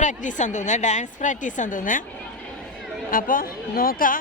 പ്രാക്ടീസാന്ന് തോന്നുന്നത്, ഡാൻസ് പ്രാക്ടീസാന്ന് തോന്നുന്നത്. അപ്പോൾ നോക്കാം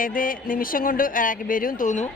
ഏത് നിമിഷം കൊണ്ട് വരും തോന്നുന്നു.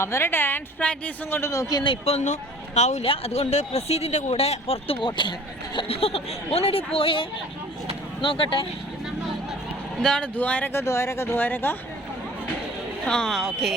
അവരെ ഡാൻസ് പ്രാക്ടീസും കൊണ്ട് നോക്കിയെന്നാൽ ഇപ്പോൾ ഒന്നും ആവില്ല. അതുകൊണ്ട് പ്രസീദിൻ്റെ കൂടെ പുറത്ത് പോട്ടെ. ഒന്നിടി പോയേ നോക്കട്ടെ. ഇതാണ് ദ്വാരക ദ്വാരക ദ്വാരക. ആ ഓക്കെ.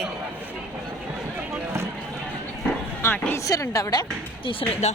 ആ ടീച്ചറുണ്ട് അവിടെ. ടീച്ചർ ഇതാ,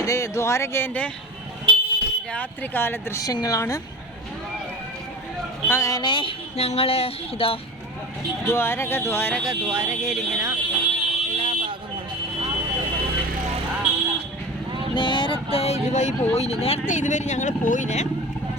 ഇത് ദ്വാരകേൻ്റെ രാത്രികാല ദൃശ്യങ്ങളാണ്. അങ്ങനെ ഞങ്ങൾ ഇതാ ദ്വാരക ദ്വാരക ദ്വാരകയിലിങ്ങനെ എല്ലാ ഭാഗങ്ങളും നേരത്തെ ഇതുവഴി പോയിന്. നേരത്തെ ഇതുവരെ ഞങ്ങൾ പോയിനെ.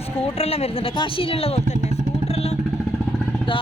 സ്കൂട്ടറെല്ലാം വരുന്നുണ്ട്, കാശിയിലുള്ള പോലെ തന്നെ സ്കൂട്ടറെല്ലാം. ഇതാ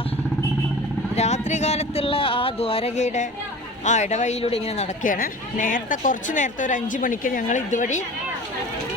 രാത്രി കാലത്തുള്ള ആ ദ്വാരകയുടെ ആ ഇടവഴിയിലൂടെ ഇങ്ങനെ നടക്കുകയാണ്. നേരത്തെ കുറച്ച് നേരത്തെ ഒരു 5 മണിക്ക് ഞങ്ങൾ ഇതുവഴി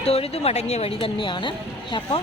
തൊഴുതു മടങ്ങിയ വഴി തന്നെയാണ്. അപ്പോൾ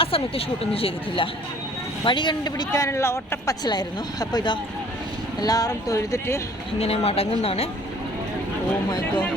ആ സമയത്ത് ഷൂട്ടൊന്നും ചെയ്തിട്ടില്ല. വഴി കണ്ടുപിടിക്കാനുള്ള ഓട്ടപ്പച്ചലായിരുന്നു. അപ്പോൾ ഇതാ എല്ലാവരും തൊഴുതിട്ട് ഇങ്ങനെ മടങ്ങുന്നതാണ്. ഓ മൈ ഗോഡ്,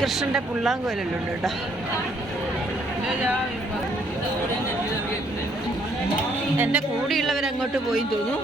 കൃഷ്ണൻ്റെ പുള്ളാങ്കോലെല്ലാം ഉണ്ട് കേട്ടോ. എൻ്റെ കൂടെയുള്ളവരങ്ങോട്ട് പോയി തോന്നുന്നു.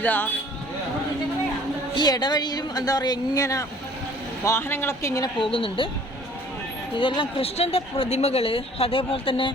ഇതാ ഈ ഇടവഴിയിലും എന്താ പറയുക, ഇങ്ങനെ വാഹനങ്ങളൊക്കെ ഇങ്ങനെ പോകുന്നുണ്ട്. ഇതെല്ലാം കൃഷ്ണൻ്റെ പ്രതിമകൾ. അതേപോലെ തന്നെ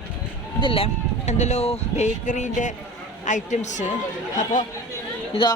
ഇതില്ലേ എന്തെല്ലോ ബേക്കറീൻ്റെ ഐറ്റംസ്. അപ്പോൾ ഇതാ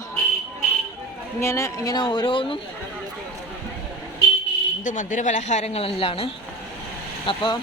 ഇങ്ങനെ ഇങ്ങനെ ഓരോന്നും ഇത് മധുരപലഹാരങ്ങളെല്ലാം. അപ്പോൾ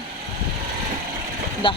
ഇതാ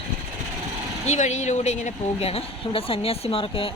ഈ വഴിയിലൂടെ ഇങ്ങനെ പോവുകയാണ്. ഇവിടെ സന്യാസിമാരൊക്കെ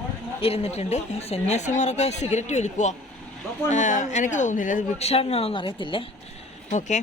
ഇരുന്നിട്ടുണ്ട്. സന്യാസിമാരൊക്കെ സിഗരറ്റ് വലിക്കുക. എനിക്ക് തോന്നുന്നില്ല അത് ഭിക്ഷാടനാണോന്ന് അറിയത്തില്ല. ഓക്കെ,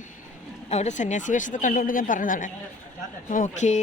അവിടെ സന്യാസി വേഷത്തെ കണ്ടുകൊണ്ട് ഞാൻ പറഞ്ഞതാണ്. ഓക്കെ,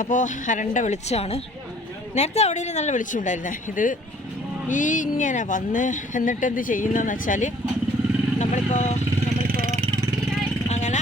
അപ്പോൾ അരണ്ട വെളിച്ചമാണ്. നേരത്തെ അവിടെ ഒരു നല്ല വെളിച്ചമുണ്ടായിരുന്നേ. ഇത് ഈ ഇങ്ങനെ വന്ന് എന്നിട്ട് എന്ത് ചെയ്യുന്നതെന്ന് വെച്ചാൽ നമ്മളിപ്പോൾ അങ്ങനെ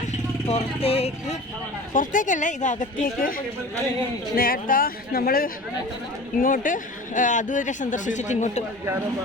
പുറത്തേക്കല്ല, ഇത് അകത്തേക്ക്. നേരത്തെ നമ്മൾ ഇങ്ങോട്ട് അതുവരെ സന്ദർശിച്ചിട്ട് ഇങ്ങോട്ട്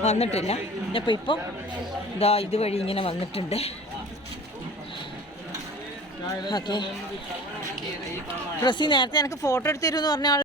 വന്നിട്ടില്ല. അപ്പോൾ ഇപ്പം ഇതാ ഇതുവഴി ഇങ്ങനെ വന്നിട്ടുണ്ട്. ഓക്കെ, പ്രസി നേരത്തെ എനിക്ക് ഫോട്ടോ എടുത്ത് തരുമെന്ന് പറഞ്ഞ ആൾ